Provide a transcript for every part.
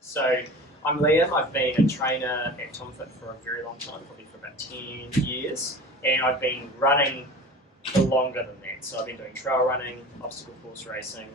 So I'm Liam. I've been a trainer at TOMFIT for a very long time, probably for about 10 years, and I've been running for longer than that. So I've been doing trail running, obstacle course racing,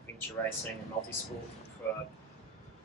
adventure racing, and multi-sport for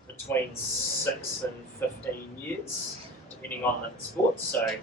between 6 and 15 years, depending on the sport. So I've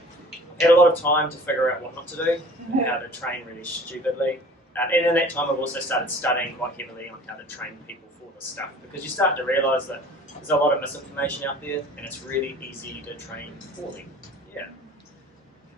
had a lot of time to figure out what not to do, how to train really stupidly. And in that time, I've also started studying quite heavily on how to train people for this stuff, because you start to realise that there's a lot of misinformation out there, and it's really easy to train poorly. Yeah.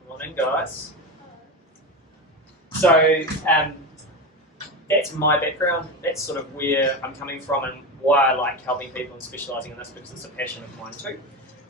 Come on in, guys. So that's my background. That's sort of where I'm coming from and why I like helping people and specialising in this, because it's a passion of mine too.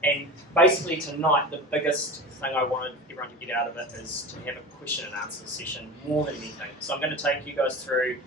And basically tonight, the biggest thing I wanted everyone to get out of it is to have a question and answer session more than anything. So I'm going to take you guys through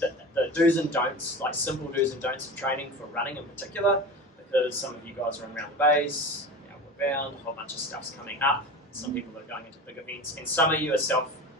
the do's and don'ts, like simple do's and don'ts of training for running in particular, because some of you guys are in round the bays, outward bound, a whole bunch of stuff's coming up. Some people are going into big events, and some of you are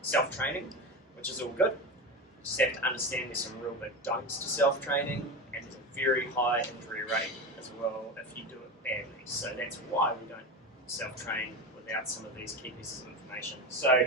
self-training, which is all good. You just have to understand there's some real big don'ts to self-training, and there's a very high injury rate as well if you do it badly. So that's why we don't self-train without some of these key pieces of information. So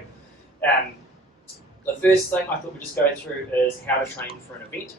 the first thing I thought we'd just go through is how to train for an event.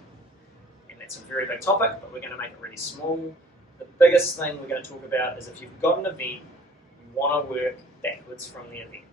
And that's a very big topic, but we're going to make it really small. The biggest thing we're going to talk about is if you've got an event, you want to work backwards from the event.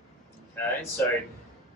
Okay, so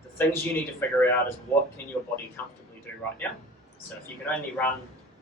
the things you need to figure out is what can your body comfortably do right now. So if you can only run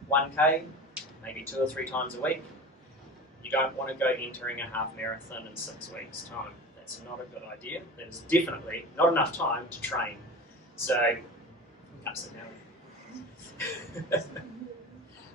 1K, maybe 2 or 3 times a week, you don't want to go entering a half marathon in 6 weeks' time. That's not a good idea. That is definitely not enough time to train. So, upside down.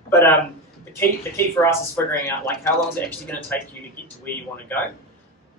But the key for us is figuring out like how long is it actually going to take you to get to where you want to go.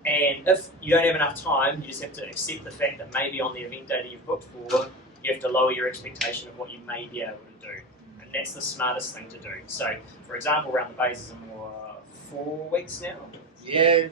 And if you don't have enough time, you just have to accept the fact that maybe on the event day that you've booked for, you have to lower your expectation of what you may be able to do. And that's the smartest thing to do. So, for example, Round the Bays is in 4 weeks now. Yeah,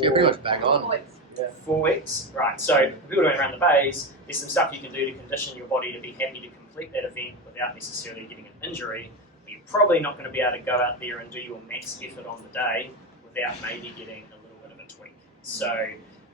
you're pretty much bang on. 4 weeks. Yeah. 4 weeks, right. So for people doing Around the Bays, there's some stuff you can do to condition your body to be happy to complete that event without necessarily getting an injury. But you're probably not going to be able to go out there and do your max effort on the day without maybe getting a little bit of a tweak. So,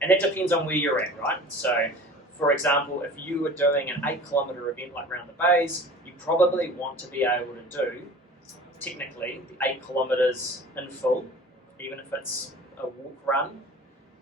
and that depends on where you're at, right? So, for example, if you were doing an 8-kilometre event like Round the Bays, you probably want to be able to do, technically, the 8 kilometres in full, even if it's a walk run,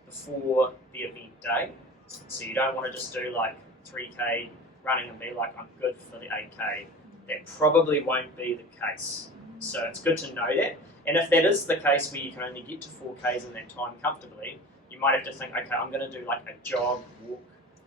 before the event day. So you don't want to just do like 3K running and be like, I'm good for the 8K. That probably won't be the case. So it's good to know that. And if that is the case where you can only get to 4Ks in that time comfortably, you might have to think, okay, I'm going to do like a jog, walk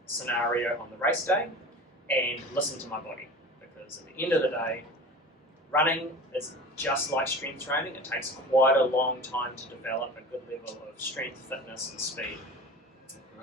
scenario on the race day and listen to my body. Because at the end of the day, running is just like strength training. It takes quite a long time to develop a good level of strength, fitness, and speed.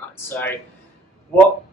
Right. So, what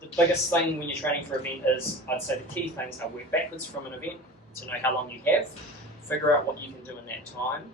the biggest thing when you're training for an event is, I'd say the key things are work backwards from an event to know how long you have, figure out what you can do in that time,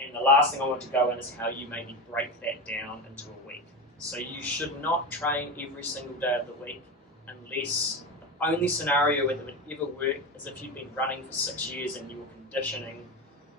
and the last thing I want to go in is how you maybe break that down into a week. So you should not train every single day of the week unless the only scenario where that would ever work is if you've been running for 6 years and your conditioning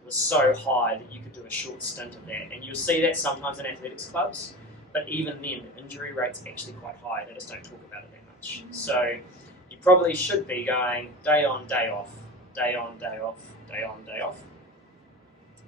was so high that you could do a short stint of that. And you'll see that sometimes in athletics clubs, but even then the injury rate's actually quite high. They just don't talk about it that much. So you probably should be going day on, day off, day on, day off, day on, day off.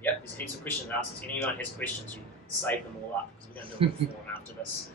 Yep, there's heaps of questions and answers. If anyone has questions, you save them all up because we're going to do a form after this.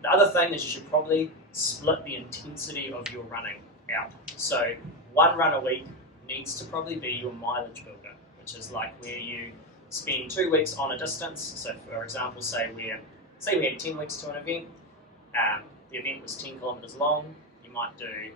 The other thing is you should probably split the intensity of your running out. So 1 run a week needs to probably be your mileage builder, which is like where you spend 2 weeks on a distance. So for example, say we had 10 weeks to an event. The event was 10 kilometres long. You might do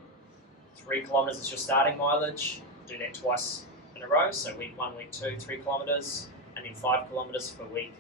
3 kilometres as your starting mileage. Do that twice in a row. So week 1, week 2, 3 kilometres, and then 5 kilometres for week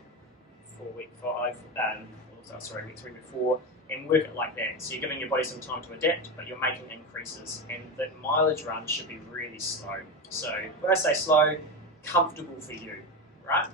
5. Week 3, week 4, and work it like that. So you're giving your body some time to adapt, but you're making increases, and the mileage run should be really slow. So when I say slow, comfortable for you, right?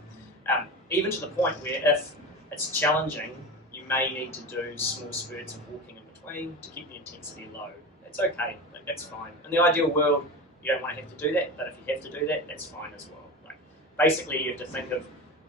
Even to the point where if it's challenging, you may need to do small spurts of walking in between to keep the intensity low. That's okay, like, that's fine. In the ideal world, you don't want to have to do that, but if you have to do that, that's fine as well. Like, basically you have to think of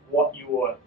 what you're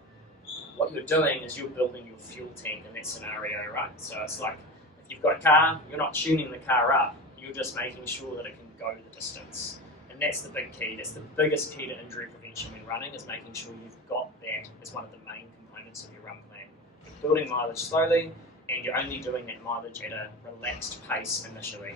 doing is you're building your fuel tank in that scenario, right? So it's like if you've got a car, you're not tuning the car up, you're just making sure that it can go the distance. And that's the big key. That's the biggest key to injury prevention when running, is making sure you've got that as one of the main components of your run plan. You're building mileage slowly, and you're only doing that mileage at a relaxed pace initially.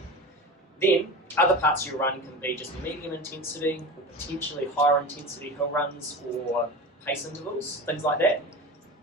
Then, other parts of your run can be just medium intensity or potentially higher intensity hill runs or pace intervals, things like that.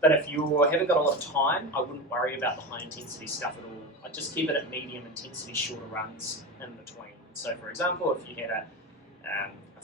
But if you haven't got a lot of time, I wouldn't worry about the high intensity stuff at all. I'd just keep it at medium intensity, shorter runs in between. So for example, if you had a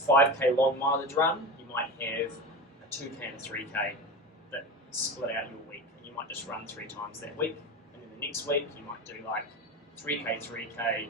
5k long mileage run, you might have a 2k and a 3k that split out your week. And you might just run 3 times that week. And then the next week, you might do like 3k,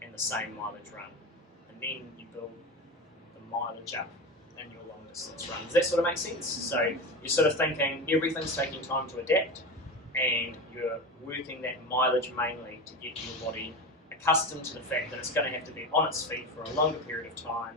and the same mileage run. And then you build the mileage up in your long distance run. Does that sort of make sense? So you're sort of thinking everything's taking time to adapt, and you're working that mileage mainly to get your body accustomed to the fact that it's going to have to be on its feet for a longer period of time.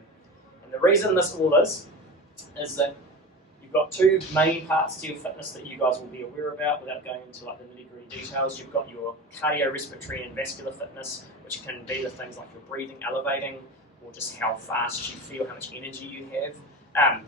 And the reason this all is that you've got 2 main parts to your fitness that you guys will be aware about without going into like the nitty-gritty details. You've got your cardiorespiratory and vascular fitness, which can be the things like your breathing elevating, or just how fast you feel, how much energy you have.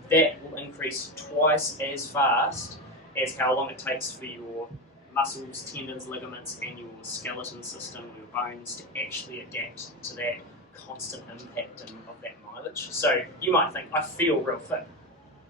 That will increase twice as fast as how long it takes for your muscles, tendons, ligaments, and your skeleton system, your bones, to actually adapt to that constant impact of that mileage. So you might think, I feel real fit.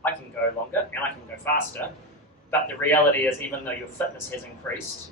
I can go longer and I can go faster. But the reality is, even though your fitness has increased,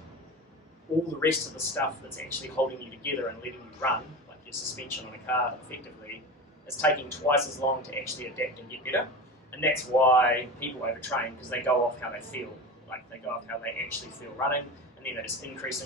all the rest of the stuff that's actually holding you together and letting you run, like your suspension on a car effectively, is taking twice as long to actually adapt and get better. And that's why people overtrain, because they go off how they feel. Like they go off how they actually feel running, and then they just increase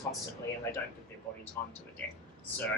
constantly, and they don't give their body time to adapt. So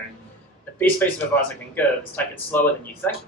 the best piece of advice I can give is take it slower than you think.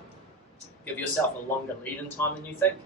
Give yourself a longer lead-in time than you think,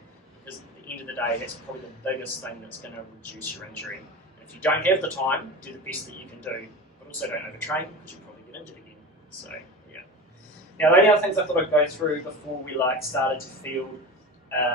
because at the end of the day, that's probably the biggest thing that's going to reduce your injury. And if you don't have the time, do the best that you can do, but also don't overtrain, because you'll probably get injured again. So yeah. Now the only other things I thought I'd go through before we started to field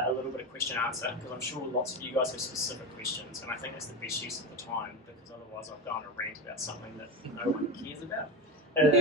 a little bit of question answer, because I'm sure lots of you guys have specific questions, and I think that's the best use of the time, because otherwise I've gone a rant about something that no one cares about. Yeah,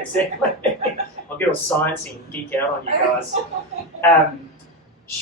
exactly. I'll get all sciencey and geek out on you guys.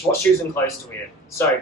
What shoes and clothes to wear? So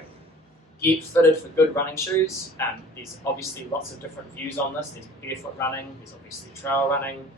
get fitted for good running shoes. There's obviously lots of different views on this. There's barefoot running, there's obviously trail running,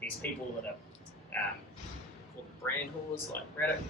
there's people that are called brand whores like Braddock.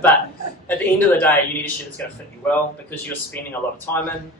But at the end of the day, you need a shoe that's going to fit you well, because you're spending a lot of time in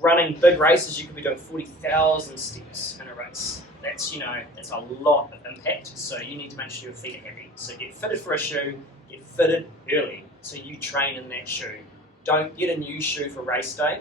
running big races. You could be doing 40,000 steps in a race. That's a lot of impact. So you need to make sure your feet are happy. So get fitted for a shoe. Get fitted early, so you train in that shoe. Don't get a new shoe for race day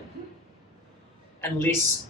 unless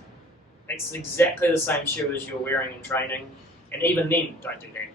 it's exactly the same shoe as you're wearing in training. And even then, don't do that.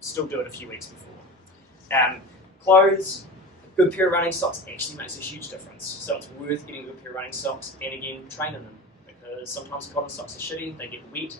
Still do it a few weeks before. Clothes, a good pair of running socks actually makes a huge difference. So it's worth getting a good pair of running socks, and again, train in them, because sometimes cotton socks are shitty. They get wet.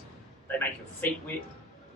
They make your feet wet.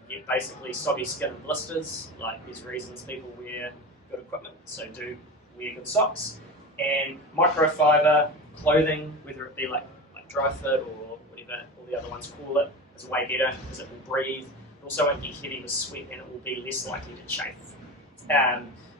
You get basically soggy skin and blisters. Like, there's reasons people wear good equipment, so do wear good socks. And microfiber clothing, whether it be like dry fit or whatever all the other ones call it, is way better, because it will breathe. It also won't get heavy with sweat, and it will be less likely to chafe.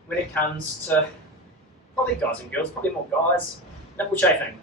When it comes to probably guys and girls, probably more guys, nipple chafing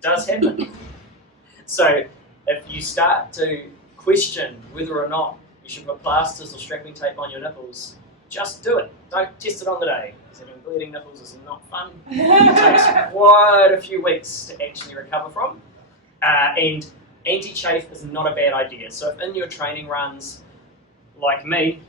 does happen. So if you start to question whether or not you should put plasters or strapping tape on your nipples, just do it. Don't test it on the day, because having bleeding nipples is not fun. It takes quite a few weeks to actually recover from. And anti-chafe is not a bad idea. So if in your training runs, like me,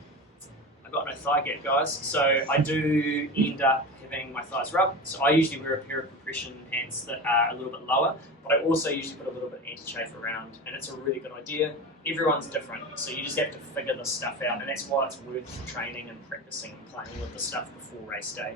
I've got no thigh gap, guys, so I do end up having my thighs rubbed. So I usually wear a pair of compression pants that are a little bit lower, but I also usually put a little bit of anti-chafe around, and it's a really good idea. Everyone's different, so you just have to figure this stuff out, and that's why it's worth training and practicing and playing with the stuff before race day.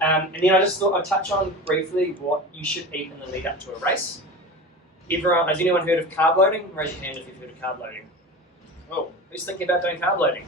And then I just thought I'd touch on briefly what you should eat in the lead up to a race. Has anyone heard of carb loading? Raise your hand if you've heard of carb loading. Oh, who's thinking about doing carb loading?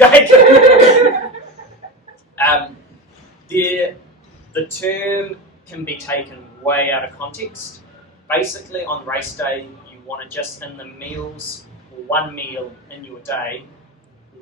Okay. The term can be taken way out of context. Basically, on race day, you want to just in the meals, or one meal in your day,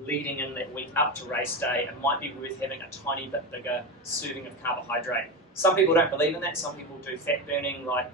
leading in that week up to race day, it might be worth having a tiny bit bigger serving of carbohydrate. Some people don't believe in that. Some people do fat burning, like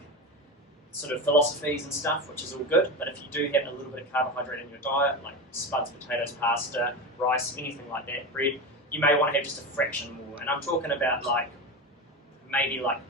sort of philosophies and stuff, which is all good. But if you do have a little bit of carbohydrate in your diet, like spuds, potatoes, pasta, rice, anything like that, bread, you may want to have just a fraction more. And I'm talking about like maybe like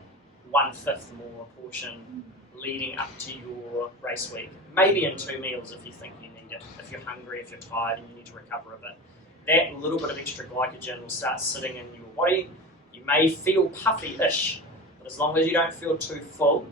1/5 more portion leading up to your race week. Maybe in 2 meals if you think you need it. If you're hungry, if you're tired and you need to recover a bit. That little bit of extra glycogen will start sitting in your body. You may feel puffy-ish, but as long as you don't feel too full,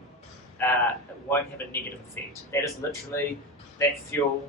it won't have a negative effect. That is literally that fuel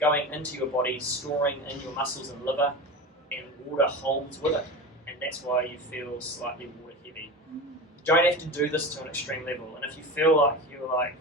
going into your body, storing in your muscles and liver, and water holds with it. And that's why you feel slightly water heavy. You don't have to do this to an extreme level. And if you feel like you're like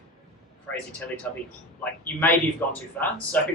crazy Teletubby, like you maybe have gone too far, so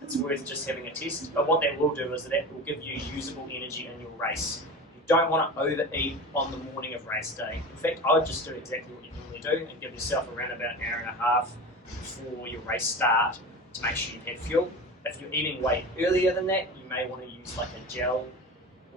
it's worth just having a test. But what that will do is that will give you usable energy in your race. You don't want to overeat on the morning of race day. In fact, I would just do exactly what you normally do and give yourself around about an hour and a half before your race start to make sure you've had fuel. If you're eating way earlier than that, you may want to use like a gel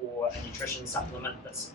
or a nutrition supplement that's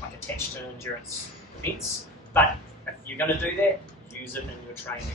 like attached to endurance events. But if you're going to do that, use it in your training.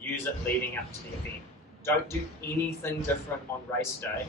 Use it leading up to the event. Don't do anything different on race day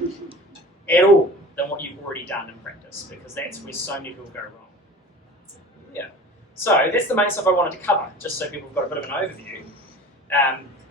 at all than what you've already done in practice, because that's where so many people go wrong. Yeah. So that's the main stuff I wanted to cover, just so people have got a bit of an overview.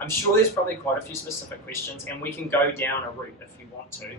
I'm sure there's probably quite a few specific questions, and we can go down a route if you want to.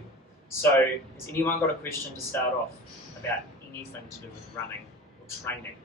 So has anyone got a question to start off about anything to do with running or training?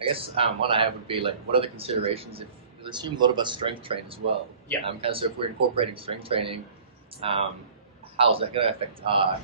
I guess one I have would be like, what are the considerations if we assume a lot of us strength train as well? Yeah. Kind of so if we're incorporating strength training, how's that going to affect our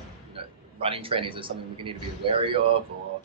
running training? Is there something we need to be wary of, or?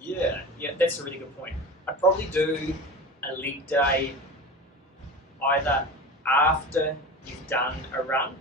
Yeah, that's a really good point. I'd probably do a leg day either after you've done a run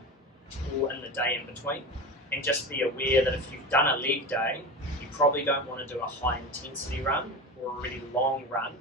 or in the day in between, and just be aware that if you've done a leg day, you probably don't want to do a high intensity run or a really long run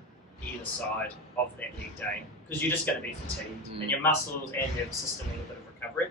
either side of that leg day, because you're just going to be fatigued and your muscles and your system need a bit of recovery.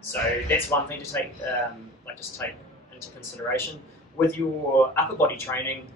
So that's one thing to take, take into consideration. With your upper body training,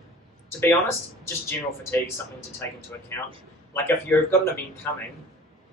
to be honest, just general fatigue is something to take into account. Like if you've got an event coming,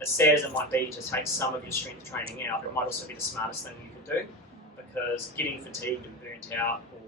as sad as it might be to take some of your strength training out, it might also be the smartest thing you can do, because getting fatigued and burnt out or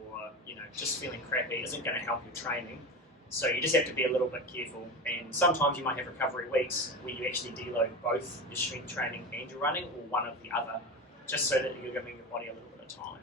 just feeling crappy isn't going to help your training. So you just have to be a little bit careful, and sometimes you might have recovery weeks where you actually deload both your strength training and your running, or one or the other, just so that you're giving your body a little bit of time.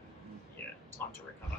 Time to recover.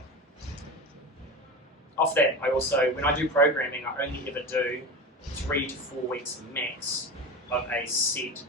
Off that, I also, when I do programming, I only ever do 3 to 4 weeks max of a set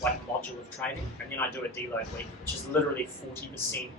module of training, and then I do a deload week, which is literally 40%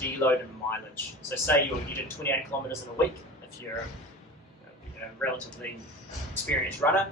deload in mileage. So say you did 28 kilometers in a week, if you're a relatively experienced runner,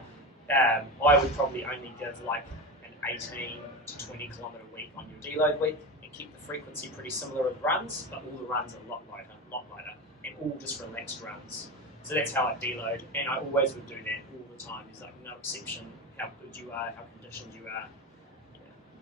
I would probably only give like an 18 to 20 kilometer week on your deload week, and keep the frequency pretty similar with runs, but all the runs are a lot lighter, and all just relaxed runs. So that's how I deload, and I always would do that all the time. There's like no exception how good you are, how conditioned you are.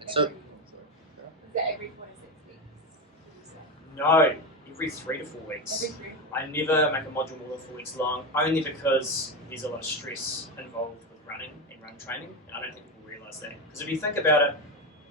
And so, Is that every 4 to 6 weeks? No, every 3 to 4 weeks. Every 3 to 4 I never make a module more than 4 weeks long, only because there's a lot of stress involved with running and run training, and I don't think people realise that. Because if you think about it,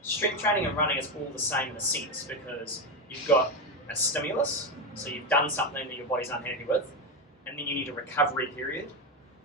strength training and running is all the same in a sense, because you've got a stimulus, so you've done something that your body's unhappy with, and then you need a recovery period,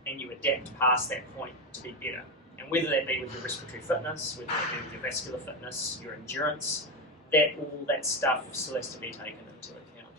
and you adapt past that point to be better. And whether that be with your respiratory fitness, whether that be with your vascular fitness, your endurance, all that stuff still has to be taken into account.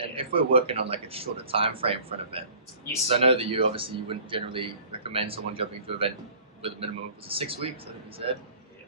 and if we're working on like a shorter time frame for an event, Yes. so I know that you wouldn't generally recommend someone jumping into an event with a minimum of 6 weeks, I think you said.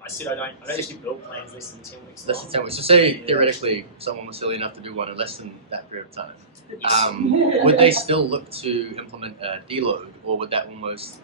I said I don't usually build plans less than 10 weeks Less long. than 10 weeks. So say theoretically someone was silly enough to do one in less than that period of time. Yes. Would they still look to implement a deload, or would that almost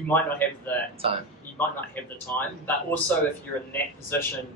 you might not have the time. You might not have the time, but also if you're in that position,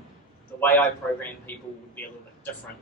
the way I program people would be a little bit different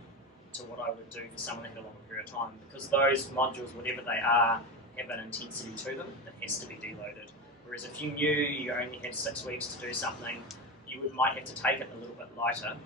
to what I would do for someone that had a longer period of time, because those modules, whatever they are, have an intensity to them that has to be deloaded. Whereas if you knew you only had 6 weeks to do something, you might have to take it a little bit lighter.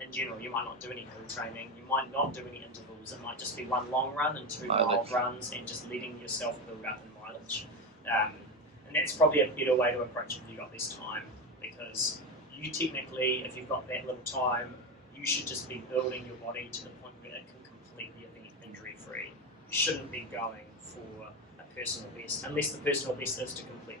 In general, you might not do any hill training, you might not do any intervals, it might just be 1 long run and 2 mild runs and just letting yourself build up in mileage. And that's probably a better way to approach it if you've got less time, because you technically, if you've got that little time, you should just be building your body to the point where it can complete the event injury-free. You shouldn't be going for a personal best, unless the personal best is to complete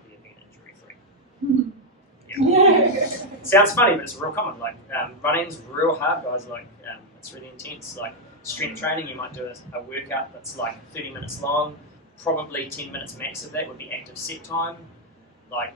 the event injury-free. Yeah. Sounds funny, but it's real common. Like running's real hard, guys. Like it's really intense. Like strength training, you might do a workout that's like 30 minutes long. Probably 10 minutes max of that would be active set time. Like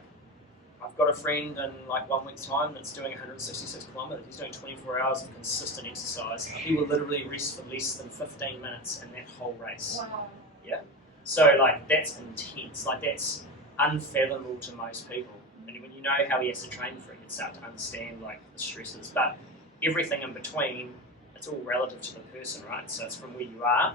I've got a friend in like 1 week's time that's doing 166 kilometers. He's doing 24 hours of consistent exercise. He will literally rest for less than 15 minutes in that whole race. Wow. Yeah. So like that's intense. Like that's unfathomable to most people. And when you know how he has to train for it, you start to understand like the stresses. But everything in between, it's all relative to the person, right? So it's from where you are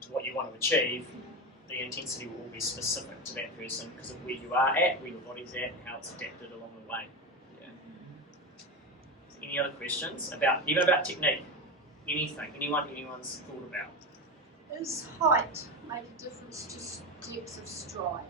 to what you want to achieve. The intensity will all be specific to that person because of where you are at, where your body's at, and how it's adapted along the way. Yeah. Any other questions even about technique? Anything? Anyone's thought about? Does height make a difference to depth of stride?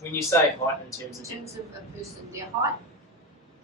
When you say height in terms of a person, their height,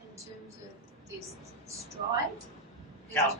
in terms of their stride,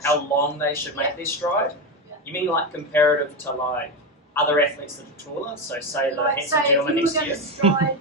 how long they should make their stride? Yeah. You mean like comparative to like other athletes that are taller? So say the handsome gentleman next to you. Stride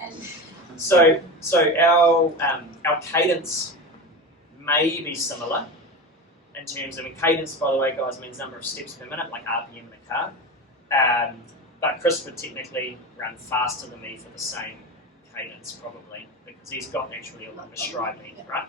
and So our cadence may be similar in terms of, cadence, by the way, guys, means number of steps per minute, like RPM in a car. But Chris would technically run faster than me for the same cadence, probably, because he's got naturally a longer stride length, right?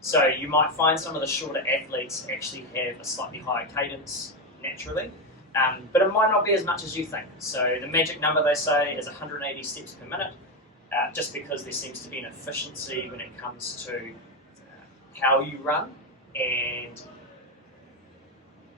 So you might find some of the shorter athletes actually have a slightly higher cadence naturally, but it might not be as much as you think. So the magic number, they say, is 180 steps per minute, just because there seems to be an efficiency when it comes to how you run and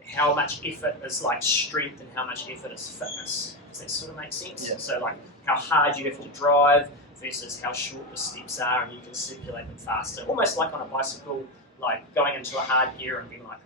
how much effort is like strength and how much effort is fitness. Does that sort of make sense? Yeah. So like how hard you have to drive versus how short the steps are, and you can circulate them faster. Almost like on a bicycle, like going into a hard gear and being like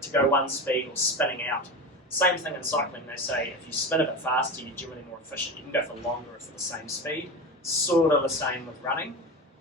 to go 1 speed or spinning out. Same thing in cycling. They say if you spin a bit faster, you're generally more efficient. You can go for longer or for the same speed. Sort of the same with running.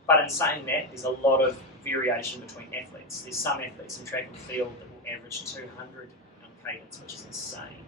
But in saying that, there's a lot of variation between athletes. There's some athletes in track and field that will average 200 on cadence, which is insane.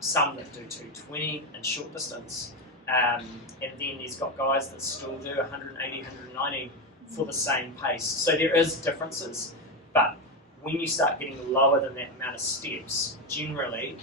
Some that do 220 in short distance. And then there's got guys that still do 180, 190 for the same pace. So there is differences, but when you start getting lower than that amount of steps, generally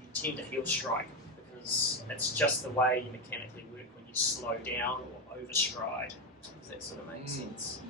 you tend to heel strike because it's just the way you mechanically work when you slow down or overstride. Does that sort of make sense?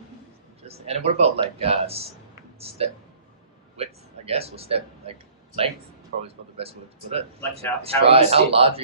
Interesting. And what about like step width, I guess, or step like length? Probably is not the best word to put it. Like stride, how large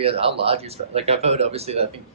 you stride. Like I've heard, obviously, I think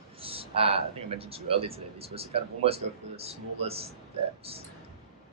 I mentioned to you earlier today, you're supposed to kind of almost go for the smallest steps.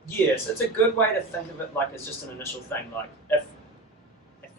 Yes, it's a good way to think of it like it's just an initial thing. Like if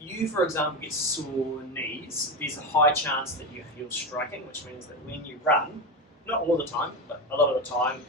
you, for example, get sore knees, there's a high chance that you're heel striking, which means that when you run, not all the time, but a lot of the time,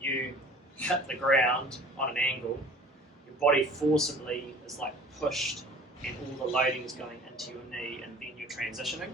you hit the ground on an angle, your body forcibly is like pushed and all the loading is going into your knee and then you're transitioning.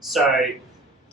So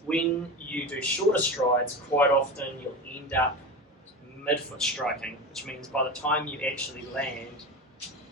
when you do shorter strides, quite often you'll end up mid-foot striking, which means by the time you actually land,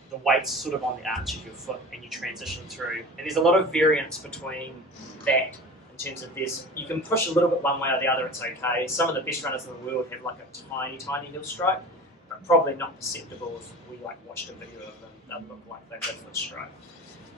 the weight's sort of on the arch of your foot and you transition through. And there's a lot of variance between that in terms of you can push a little bit one way or the other, it's okay. Some of the best runners in the world have like a tiny, tiny heel strike, but probably not perceptible if we like watched a video of them. They'll look like they mid-foot strike.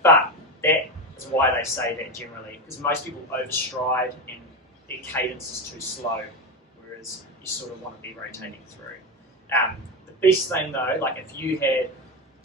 But that is why they say that generally, because most people overstride and their cadence is too slow, whereas you sort of want to be rotating through. The best thing though, like if you had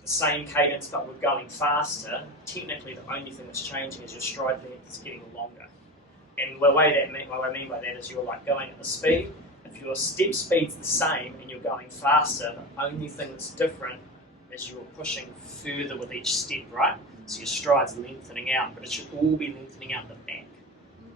the same cadence but were going faster, technically the only thing that's changing is your stride length is getting longer. And what I mean by that is you're like going at the speed. If your step speed's the same and you're going faster, the only thing that's different is you're pushing further with each step, right? So your stride's lengthening out, but it should all be lengthening out the back.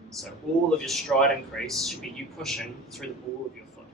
So all of your stride increase should be you pushing through the ball of your foot,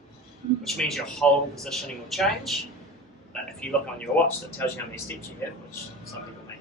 which means your whole positioning will change. But if you look on your watch that tells you how many steps you have, which some people may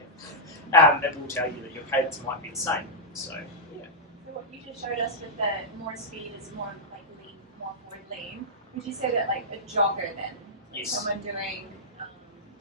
have, it will tell you that your cadence might be the same. So yeah. So what you just showed us with the more speed is more like lean, more forward lean. Would you say that like a jogger then, Yes. someone doing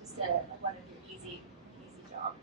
just one of your easy jog,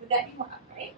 would that be more upright?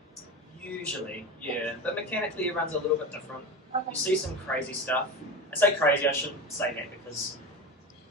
Usually, yeah. But mechanically it runs a little bit different. Okay. You see some crazy stuff. I say crazy, I shouldn't say that because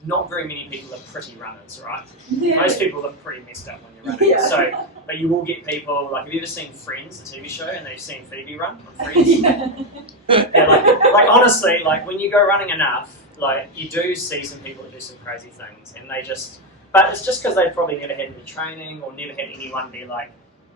not very many people are pretty runners, right? Most people look pretty messed up when you're running. Yeah. So, but you will get people, like, have you ever seen Friends, the TV show, and they've seen Phoebe run on Friends? Yeah, like honestly, like when you go running enough, like you do see some people that do some crazy things, and they just, but it's just because they've probably never had any training or never had anyone be like,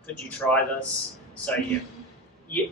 could you try this? So yeah,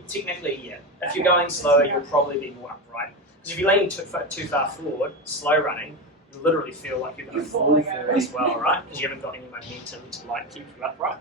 technically, yeah. If you're going slower, you'll probably be more upright. Because if you're leaning too far forward, slow running, you literally feel like you're going to fall forward as well, right? Because you haven't got any momentum to like keep you upright.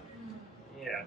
Yeah.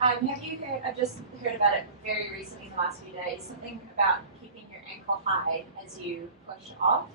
Have you heard, I've just heard about it very recently in the last few days, something about keeping your ankle high as you push off,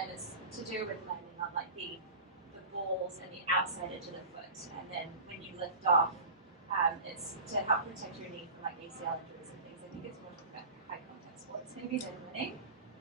and it's to do with landing on like the balls and the outside edge of the foot, and then when you lift off, it's to help protect your knee from like ACL injuries and things. I think it's more about high contact sports maybe than running,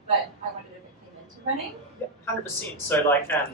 but I wondered if it came into running. Yep, 100%. So like, has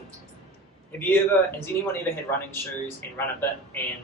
anyone ever had running shoes and run a bit and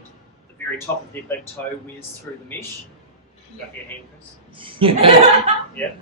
the very top of their big toe wears through the mesh? Got your hand, Chris? Yeah.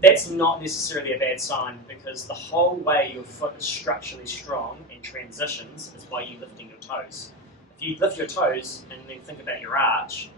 That's not necessarily a bad sign because the whole way your foot is structurally strong and transitions is by you lifting your toes. If you lift your toes and then think about your arch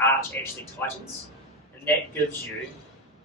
actually tightens, and that gives you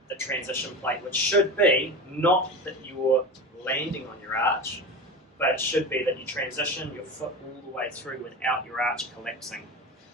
the transition plate, which should be not that you're landing on your arch, but it should be that you transition your foot all the way through without your arch collapsing.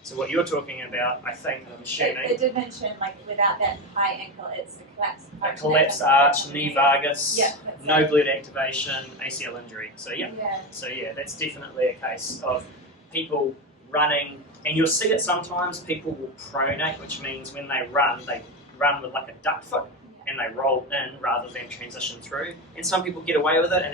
So what you're talking about, I think, I'm assuming... It did mention, like, without that high ankle, it's the collapsed arch. A collapsed arch, knee valgus, yeah, no glute activation, ACL injury. So yeah. Yeah. That's definitely a case of people running, and you'll see it sometimes, people will pronate, which means when they run with like a duck foot, and they roll in rather than transition through. And some people get away with it, and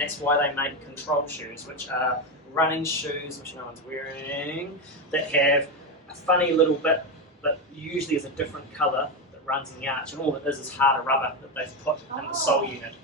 that's why they make control shoes, which are running shoes, which no one's wearing, that have a funny little bit that usually is a different colour that runs in the arch, and all it is harder rubber that they've put in the sole unit,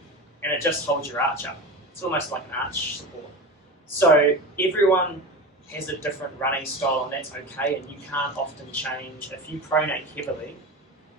and it just holds your arch up. It's almost like an arch support. So everyone has a different running style, and that's okay, and you can't often change. If you pronate heavily,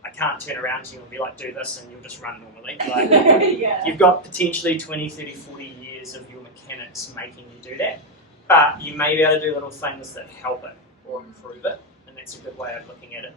I can't turn around to you and be like, do this, and you'll just run normally. Like, Yeah. You've got potentially 20, 30, 40 years of your mechanics making you do that, but you may be able to do little things that help it or improve it, and that's a good way of looking at it.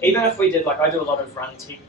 Even if we did, like I do a lot of run tech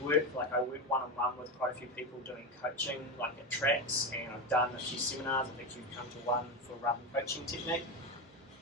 work, like I work one-on-one with quite a few people doing coaching, like at tracks, and I've done a few seminars. I think you've come to one for run coaching technique.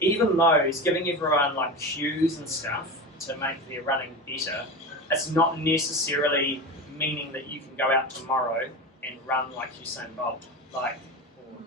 Even those, giving everyone like cues and stuff to make their running better, it's not necessarily meaning that you can go out tomorrow and run like Usain Bolt, like, or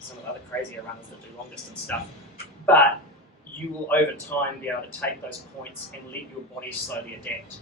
some of the other crazier runners that do long distance stuff. But you will over time be able to take those points and let your body slowly adapt.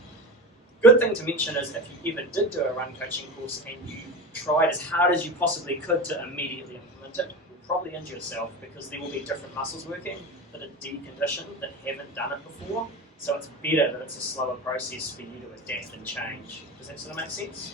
Good thing to mention is if you ever did do a run coaching course and you tried as hard as you possibly could to immediately implement it, you'll probably injure yourself because there will be different muscles working that are deconditioned, that haven't done it before. So it's better that it's a slower process for you to adapt and change. Does that sort of make sense?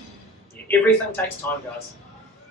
Yeah, everything takes time, guys.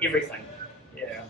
Everything. Yeah.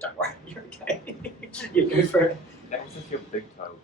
Don't worry, you're okay. You go for it. That's if your big toe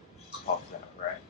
pops out, right?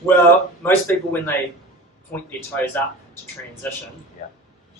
Well, most people when they point their toes up to transition,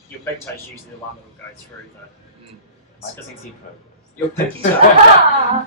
your big toe is usually the one that will go through the... My pinky toe. Your pinky toe.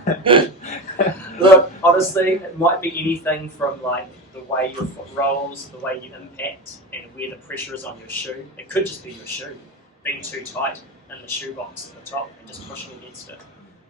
Look, honestly, it might be anything from like the way your foot rolls, the way you impact, and where the pressure is on your shoe. It could just be your shoe being too tight in the shoe box at the top and just pushing against it.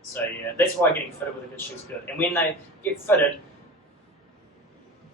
So yeah, that's why getting fitted with a good shoe is good. And when they get fitted,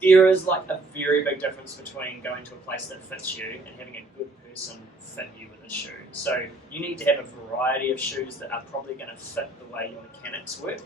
There is like a very big difference between going to a place that fits you and having a good person fit you with a shoe. So you need to have a variety of shoes that are probably going to fit the way your mechanics work.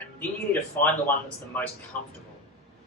And then you need to find the one that's the most comfortable,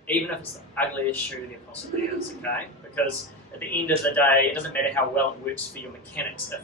even if it's the ugliest shoe there possibly is, okay? Because at the end of the day, it doesn't matter how well it works for your mechanics if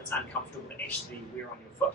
it's uncomfortable to actually wear on your foot.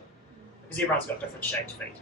Because everyone's got different shaped feet.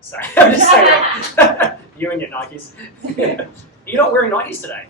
So, I'm just saying, you and your Nikes. You're not wearing Nikes today.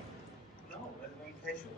No, I'm wearing casual.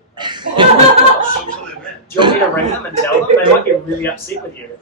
Social event. Do you want me to ring them and tell them? They might get really upset with you.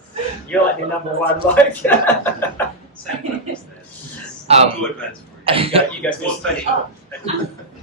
You're like their number one like. Same purpose then. Two events for you. You go More first. special.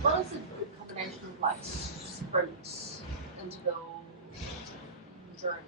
What is a good combination of like sprints, interval, endurance?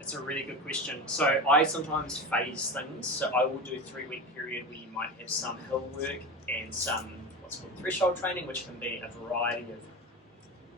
It's a really good question. So I sometimes phase things. So I will do a 3-week period where you might have some hill work and some what's called threshold training, which can be a variety of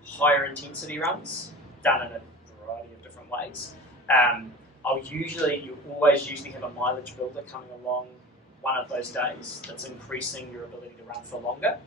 higher intensity runs done in a variety of different ways. You always usually have a mileage builder coming along one of those days that's increasing your ability to run for longer.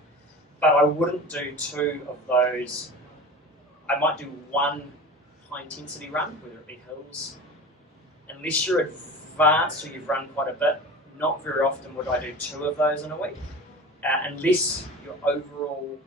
But I wouldn't do 2 of those. I might do 1 high intensity run, whether it be hills. Unless you're advanced or you've run quite a bit, not very often would I do 2 of those in a week. Unless your overall,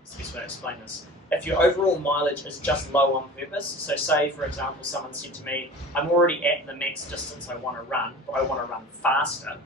what's the best way to explain this? If your overall mileage is just low on purpose, so say for example someone said to me, I'm already at the max distance I want to run, but I want to run faster,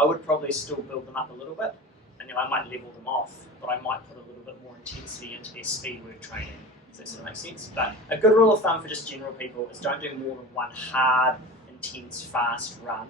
I would probably still build them up a little bit, and then I might level them off, but I might put a little bit more intensity into their speed work training. Does that sort of make sense? But a good rule of thumb for just general people is don't do more than 1 hard, intense, fast run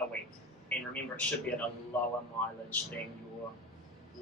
a week. And remember, it should be at a lower mileage than your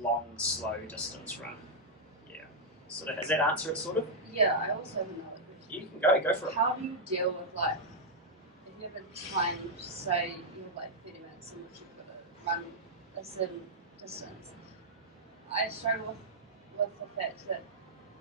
long, slow distance run. Yeah. So does that answer it, sort of? Yeah, I also have another question. You can go for it. How do you deal with like, if you have a time, say you have like 30 minutes in which you've got to run a certain distance? I struggle with the fact that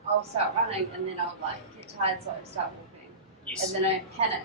I'll start running and then I'll like get tired, so I start walking, Yes. and then I panic,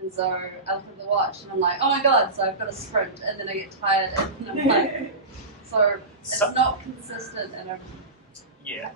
and so I look at the watch and I'm like, oh my god, so I've got to sprint, and then I get tired, and I'm like, so it's not consistent, and I'm Yeah.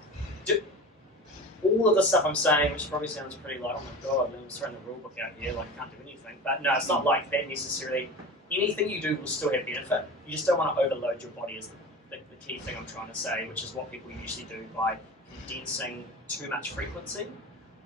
All of the stuff I'm saying, which probably sounds pretty like, oh my god, I'm just throwing the rule book out here, like I can't do anything. But no, it's not like that necessarily. Anything you do will still have benefit. You just don't want to overload your body is the key thing I'm trying to say, which is what people usually do by condensing too much frequency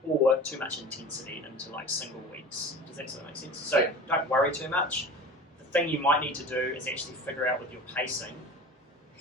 or too much intensity into like single weeks. Does that sort of make sense? So don't worry too much. The thing you might need to do is actually figure out with your pacing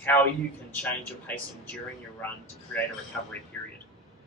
how you can change your pacing during your run to create a recovery period.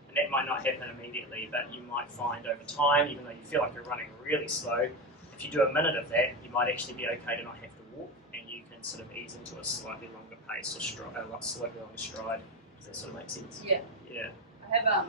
And that might not happen immediately, but you might find over time, even though you feel like you're running really slow, if you do a minute of that, you might actually be okay to not have to walk, and you can sort of ease into a slightly longer pace or slightly longer stride. Does that sort of make sense? yeah. Yeah. I have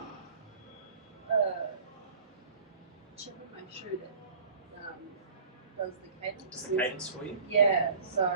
a chip in my shoe that does the cadence. Does the cadence for you? Yeah, so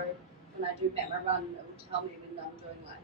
when I do my run, it will tell me when I'm doing like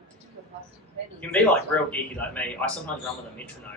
a particular faster cadence. You can be like real geeky like me. I sometimes run with a metronome.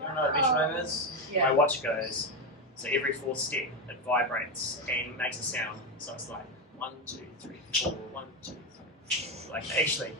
You don't know what a metronome is? Yeah. My watch goes, so every 4th step it vibrates and makes a sound. So it's like 1, 2, 3, 4, 1, 2, 3, 4. Like actually,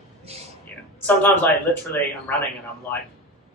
yeah. Sometimes I'm running and I'm like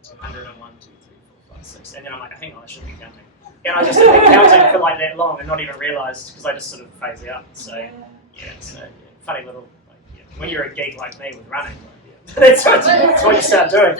201, 2, 3, 4, 5, 6, and then I'm like, hang on, I shouldn't be counting. And I just have been counting for like that long and not even realised because I just sort of phase out. So yeah, so yeah, funny little like yeah. When you're a geek like me with running, like, yeah. that's what you start doing.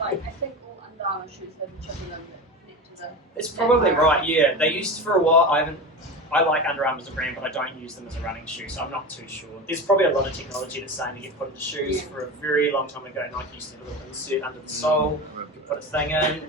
Like I think all Under Armour shoes have a chip in them that connect to the. It's probably right, yeah. They used for a while. I like Under Armour as a brand, but I don't use them as a running shoe, so I'm not too sure. There's probably a lot of technology that's starting to get put into shoes. For a very long time ago, Nike used to have a little insert under the sole, you put a thing in.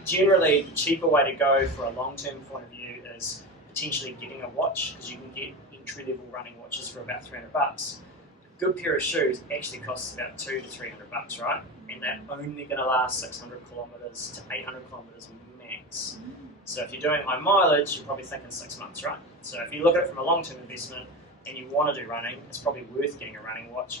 Generally, the cheaper way to go for a long-term point of view is potentially getting a watch, because you can get entry-level running watches for about $300. A good pair of shoes actually costs about $200 to $300, right? And they're only going to last 600 kilometers to 800 kilometers max. So if you're doing high mileage, you're probably thinking 6 months, right? So if you look at it from a long-term investment and you want to do running, it's probably worth getting a running watch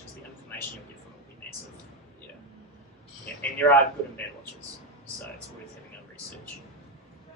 because the information you'll get from it will be massive. Yeah. And there are good and bad watches, so it's worth having a research.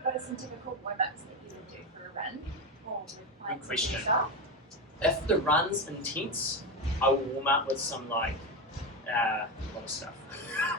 What are some typical warm-ups that you would do for a run? Or like Good question. stuff? if the run's intense, I will warm up with some like a lot of stuff.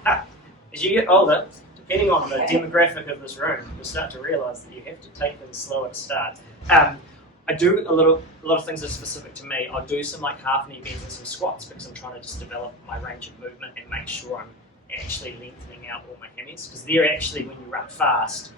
As you get older, depending on the demographic of this room, you'll start to realise that you have to take things slower to start. I do a lot of things that are specific to me. I'll do some like half knee bends and some squats because I'm trying to just develop my range of movement and make sure I'm actually lengthening out all my hammies, because they're actually, when you run fast,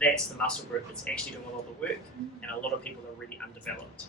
that's the muscle group that's actually doing a lot of the work, and a lot of people are really underdeveloped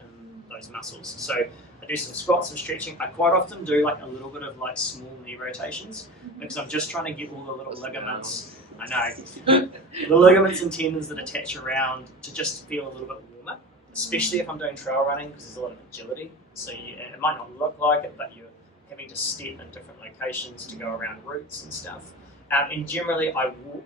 in those muscles. So I do some squats and stretching. I quite often do like a little bit of like small knee rotations because I'm just trying to get all the little ligaments. I know. The ligaments and tendons that attach around to just feel a little bit warmer, especially if I'm doing trail running, because there's a lot of agility. So and it might not look like it, but you're having to step in different locations to go around routes and stuff. And generally I walk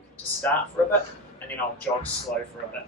to start for a bit, and then I'll jog slow for a bit.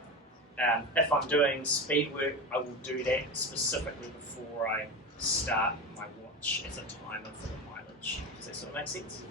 If I'm doing speed work, I will do that specifically before I start my watch as a timer for the mileage. Does that sort of make sense?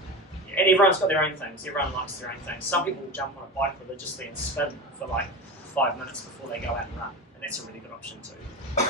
And everyone's got their own things. Everyone likes their own things. Some people will jump on a bike religiously and spin for like 5 minutes before they go out and run, and that's a really good option too.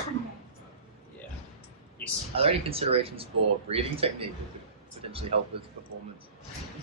Yeah. Yes. Are there any considerations for breathing technique that could potentially help with performance?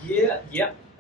Yeah.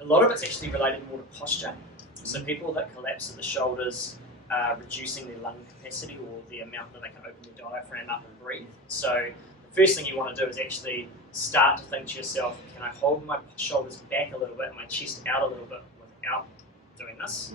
A lot of it's actually related more to posture. So people that collapse at the shoulders are reducing their lung capacity, or the amount that they can open their diaphragm up and breathe. So the first thing you want to do is actually start to think to yourself, can I hold my shoulders back a little bit and my chest out a little bit without doing this?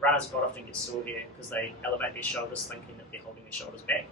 Runners quite often get sore here because they elevate their shoulders thinking that they're holding their shoulders back.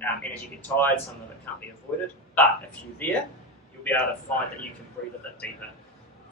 And as you get tired, some of it can't be avoided. But if you're there, you'll be able to find that you can breathe a bit deeper.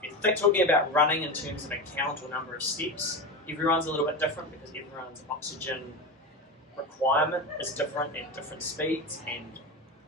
If you think talking about running in terms of a count or number of steps, everyone's a little bit different because everyone's oxygen requirement is different at different speeds, and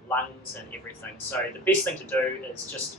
lungs and everything. So the best thing to do is just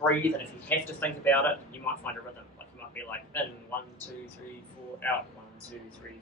breathe, and if you have to think about it, you might find a rhythm. Like you might be like in 1, 2, 3, 4, out 1, 2, 3,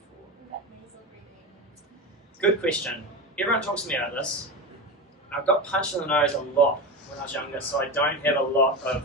4. Good question. Everyone talks to me about this. I've got punched in the nose a lot when I was younger, so I don't have a lot of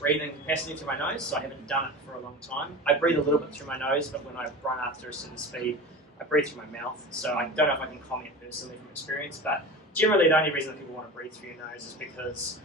breathing capacity through my nose, so I haven't done it for a long time. I breathe a little bit through my nose, but when I run after a certain speed, I breathe through my mouth. So I don't know if I can comment personally from experience, but generally the only reason that people want to breathe through your nose is because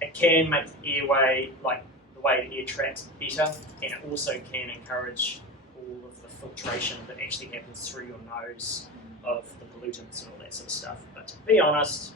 it can make the airway, like the way the air tracks, better, and it also can encourage all of the filtration that actually happens through your nose of the pollutants and all that sort of stuff. But to be honest,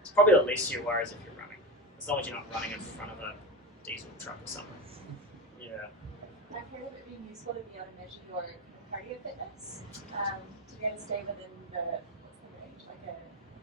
it's probably the least of your worries if you're running, as long as you're not running in front of a diesel truck or something. Yeah. I've heard of it being useful to be able to measure your cardio fitness, to be able to stay within the, what's the range,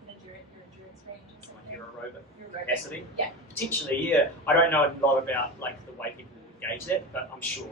like your endurance range or something. Your aerobic capacity? Yeah. Potentially, yeah. I don't know a lot about like the way people gauge that, but I'm sure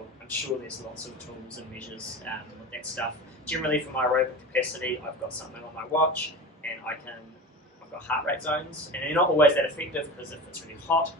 there's lots of tools and measures with that stuff. Generally, for my aerobic capacity, I've got something on my watch, and I've got heart rate zones, and they're not always that effective because if it's really hot,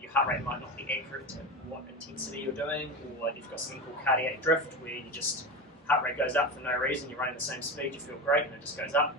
your heart rate might not be accurate to what intensity you're doing, or you've got something called cardiac drift, where you just heart rate goes up for no reason. You're running the same speed, you feel great, and it just goes up.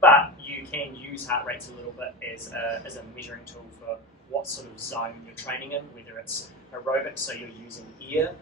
But you can use heart rates a little bit as a measuring tool for what sort of zone you're training in, whether it's aerobic, so you're using air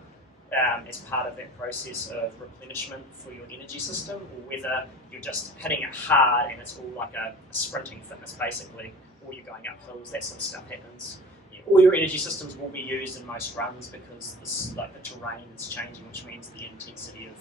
as part of that process of replenishment for your energy system, or whether you're just hitting it hard and it's all like a sprinting fitness basically, or you're going up hills, that sort of stuff happens. All your energy systems will be used in most runs because the terrain is changing, which means the intensity of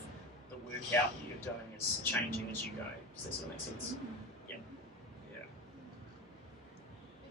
the workout that you're doing is changing as you go. Does that sort of make sense? Yeah.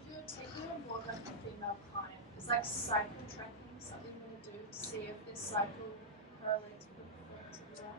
If you're taking on board like a female client, is like cycle tracking something you want to do to see if this cycle correlates with the performance of the run?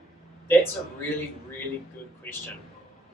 That's a really, really good question.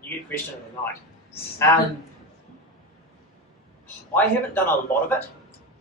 You get a question of the night. I haven't done a lot of it,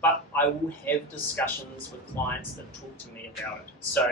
but I will have discussions with clients that talk to me about it. So,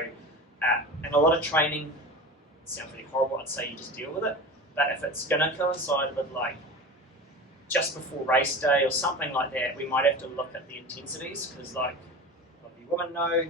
and a lot of training, it sounds really horrible, I'd say you just deal with it, but if it's going to coincide with like just before race day or something like that, we might have to look at the intensities, because like you women know,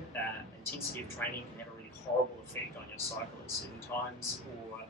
intensity of training can have a really horrible effect on your cycle at certain times, or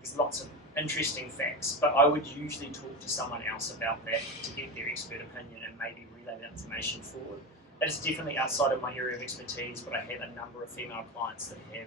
there's lots of interesting facts, but I would usually talk to someone else about that to get their expert opinion and maybe relay that information forward. That is definitely outside of my area of expertise, but I have a number of female clients that have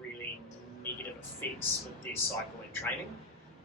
really negative effects with their cycle and training.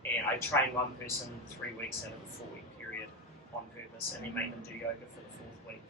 And I train one person 3 weeks out of a 4 week period on purpose, and then make them do yoga for the 4th week.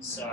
So,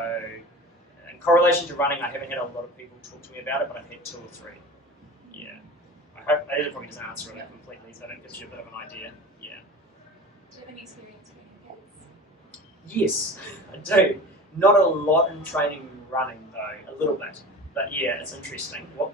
in correlation to running, I haven't had a lot of people talk to me about it, but I've had 2 or 3. Yeah. I hope that probably doesn't answer it completely, so that gives you a bit of an idea. Yeah. Do you have any experience training kids? Yes, I do. Not a lot in training running though, a little bit. But yeah, it's interesting. What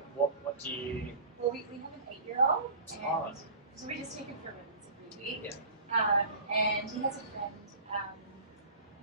do you? Well, we have an 8-year-old, Oh. and so we just take him for runs every week. Yeah. And he has a friend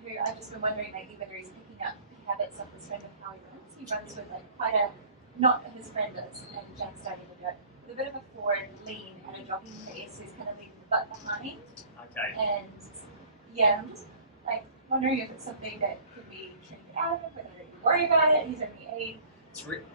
who I've just been wondering lately whether he's picking up habits of his friend of how he runs. He runs with like quite a, not his friend does, and Jan's starting to do it, with a bit of a forward lean and a jogging pace. He's kind of leaving the butt behind. Okay. And yeah, I'm just like wondering if it's something that could be trained out of him, whether you worry about it. He's only 8.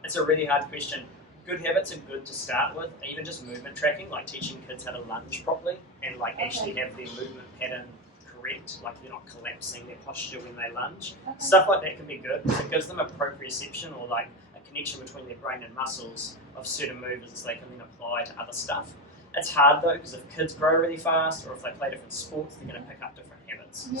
It's a really hard question. Good habits are good to start with, even just movement tracking, like teaching kids how to lunge properly and like actually have their movement pattern correct, like they're not collapsing their posture when they lunge. Okay. Stuff like that can be good because it gives them a proprioception or like a connection between their brain and muscles of certain movements they can then apply to other stuff. It's hard though because if kids grow really fast or if they play different sports, they're going to pick up different habits. Yeah.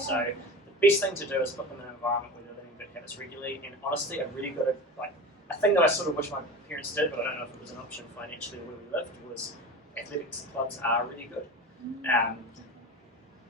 So the best thing to do is put them in an environment where they're learning good habits regularly. And honestly, a really good like a thing that I sort of wish my parents did, but I don't know if it was an option financially where we lived, was athletics clubs are really good.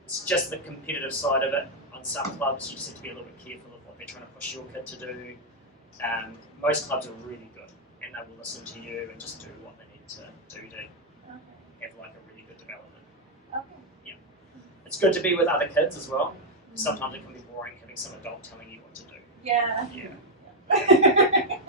It's just the competitive side of it. On some clubs, you just have to be a little bit careful of what they're trying to push your kid to do. Most clubs are really good, and they will listen to you and just do what they need to do to have like a really good development. Okay. Yeah, it's good to be with other kids as well. Sometimes it can be boring having some adult telling you what to do. Yeah. Yeah.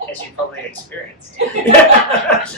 As you probably experienced. Is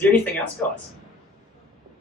there anything else, guys?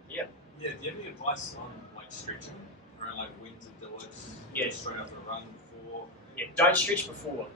Yeah. Yeah, do you have any advice on like stretching around like when to do it? Yes. Straight after a run before. Yeah, don't stretch before.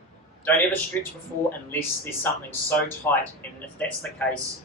Don't ever stretch before unless there's something so tight, and if that's the case,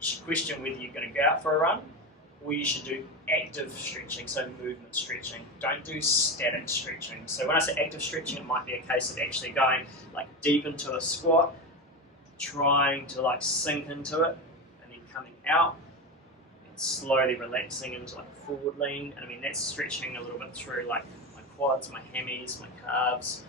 you should question whether you're going to go out for a run or you should do active stretching, so movement stretching. Don't do static stretching. So when I say active stretching, it might be a case of actually going like deep into a squat, trying to like sink into it, and then coming out and slowly relaxing into like a forward lean. And I mean that's stretching a little bit through like my quads, my hammies, my calves.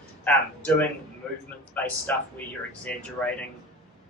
Doing movement-based stuff where you're exaggerating,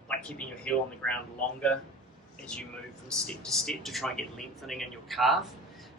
like keeping your heel on the ground longer as you move from step to step to try and get lengthening in your calf.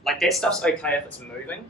Like that stuff's okay if it's moving.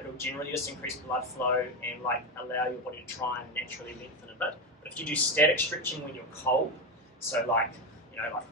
It'll generally just increase blood flow and like allow your body to try and naturally lengthen a bit. But if you do static stretching when you're cold, so like, you know, like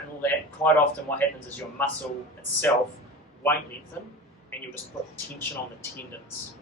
and all that, quite often what happens is your muscle itself won't lengthen and you'll just put tension on the tendons,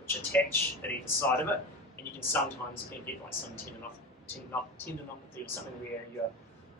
which attach at either side of it, and you can sometimes get like some tendinopathy or something where you're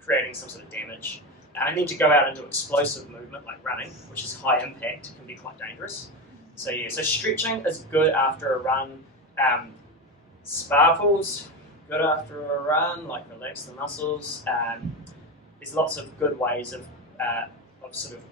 creating some sort of damage. And then to go out and do explosive movement like running, which is high impact, can be quite dangerous. So yeah, so stretching is good after a run. Sparkles, good after a run, like relax the muscles. There's lots of good ways of sort of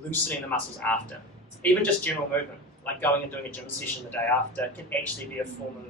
loosening the muscles after. Even just general movement, like going and doing a gym session the day after, can actually be a form of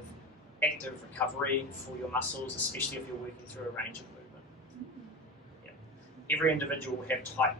active recovery for your muscles, especially if you're working through a range of movement. Yeah. Every individual will have tight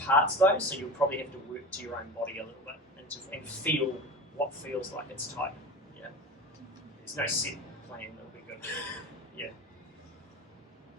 parts though, so you'll probably have to work to your own body a little bit and feel what feels like it's tight. Yeah. There's no set plan that'll be good. Yeah.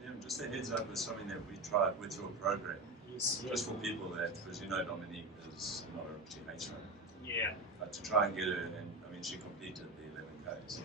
Yeah, just a heads up is something that we tried with your program. Yes. Just for people that, because you know Dominique is not a TH runner. Yeah. But to try and get her, and I mean she completed the 11Ks.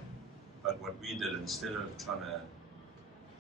But what we did, instead of trying to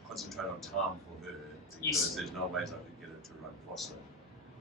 concentrate on time for her, because there's no ways I could get her to run faster.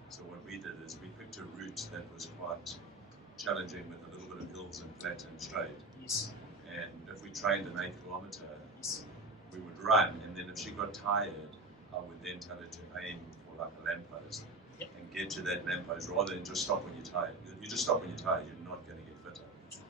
So what we did is we picked a route that was quite challenging with a little bit of hills and flat and straight. Yes. And if we trained an 8 kilometer, we would run, and then if she got tired, I would then tell her to aim for like a lamppost and get to that lamppost rather than just stop when you're tired. If you just stop when you're tired, you're not going to get fitter.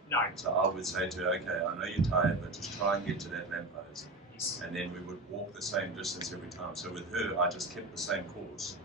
No. So I would say to her, okay, I know you're tired, but just try and get to that lamppost. And then we would walk the same distance every time. So with her, I just kept the same course.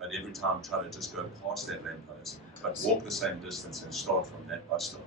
But every time try to just go past that lamppost, but walk the same distance and start from that bus stop.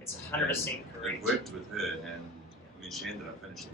It's 100% correct. It worked with her, and I mean, she ended up finishing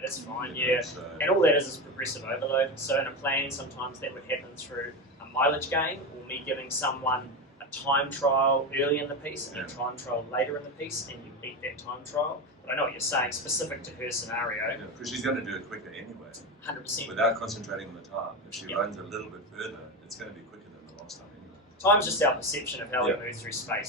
that's fine, yeah. So, And all that is progressive overload. So in a plan, sometimes that would happen through a mileage gain, or me giving someone a time trial early in the piece and a time trial later in the piece, and you beat that time trial. But I know what you're saying, specific to her scenario. because she's going to do it quicker anyway. 100%. Without concentrating on the time. If she runs a little bit further, it's going to be quicker than the last time anyway. Time's just our perception of how we move through space.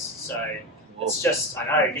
So it's just, I know,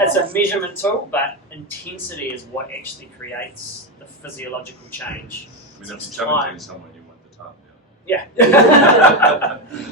it's a measurement tool, but intensity is what actually creates the physiological change. I mean, if you're challenging someone, you want the time. Yeah.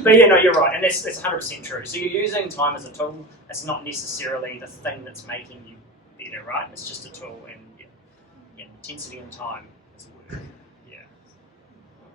But yeah, no, you're right, and that's 100% true. So you're using time as a tool. It's not necessarily the thing that's making you better, right? It's just a tool, and intensity and time is work. Yeah.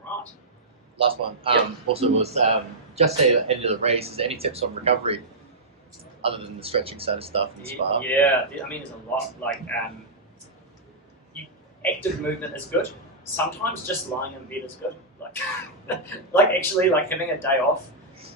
All right. Last one. Also was just say at the end of the race, is there any tips on recovery other than the stretching side of stuff and spa? Yeah, I mean, there's a lot. Like, active movement is good. Sometimes just lying in bed is good. Like actually, like having a day off.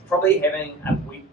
Probably having a week,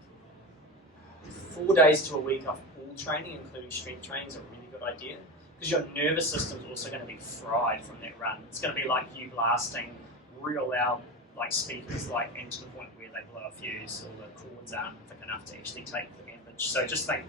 4 days to a week off all training, including strength training, is a really good idea. Because your nervous system is also going to be fried from that run. It's going to be like you blasting real loud like speakers, and to the point where they blow a fuse or the cords aren't thick enough to actually take the damage. So just think,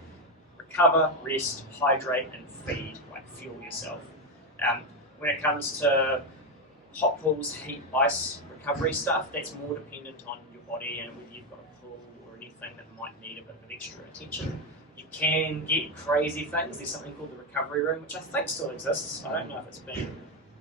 recover, rest, hydrate, and feed, fuel yourself. When it comes to hot pools, heat, ice, recovery stuff, that's more dependent on your body and whether you've got a pool or anything that might need a bit of extra attention. You can get crazy things. There's something called the recovery room, which I think still exists. I don't know if it's been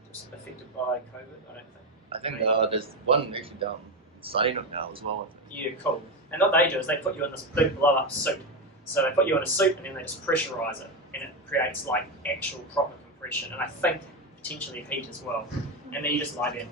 just affected by COVID. I don't think. I think there's one actually down Salino now as well. Yeah, cool. And what they do is they put you in this big blow-up suit. So they put you in a suit and then they just pressurize it, and it creates actual proper compression. And I think potentially heat as well. And then you just lie there,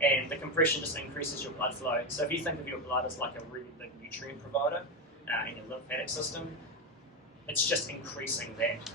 and the compression just increases your blood flow. So if you think of your blood as like a really big nutrient provider in your lymphatic system, it's just increasing that.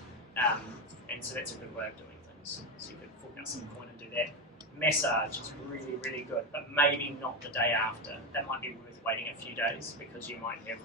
And so that's a good way of doing things. So you could fork out some coin and do that. Massage is really, really good, but maybe not the day after. That might be worth waiting a few days, because you might have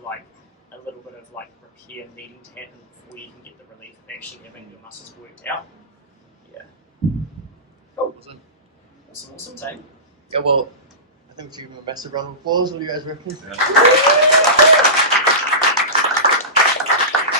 a little bit of repair needing to happen before you can get the relief of actually having your muscles worked out. Yeah. Cool. Awesome team. Yeah, well, I think we should give them a massive round of applause. What do you guys reckon? Yeah.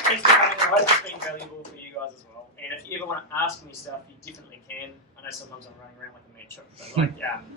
Thanks for coming. I hope it's been valuable for you guys as well. And if you ever want to ask me stuff, you definitely can. I know sometimes I'm running around like a mad chick, but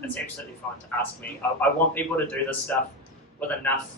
it's absolutely fine to ask me. I want people to do this stuff with enough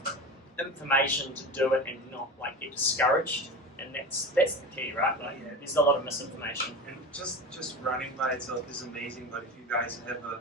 information to do it and not get discouraged. And that's the key, right? There's a lot of misinformation. And just running by itself is amazing, but if you guys have an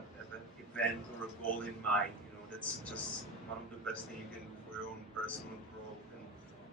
event or a goal in mind, that's just one of the best things you can do for your own personal growth and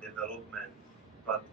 development. But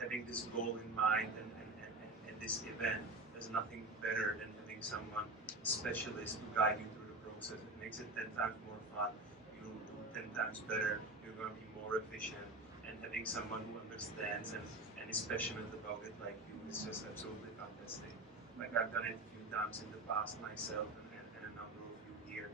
having this goal in mind and this event, there's nothing better than having someone, a specialist, to guide you through the process. It makes it 10 times more fun. You'll do 10 times better. You're going to be more efficient. And having someone who understands and is passionate about it like you is just absolutely fantastic. I've done it a few times in the past myself, and a number of you here,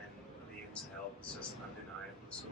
and Liam's help is just undeniable. So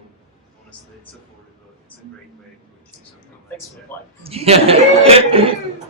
honestly, it's affordable. It's a great way to achieve something. Thanks for the plug.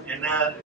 And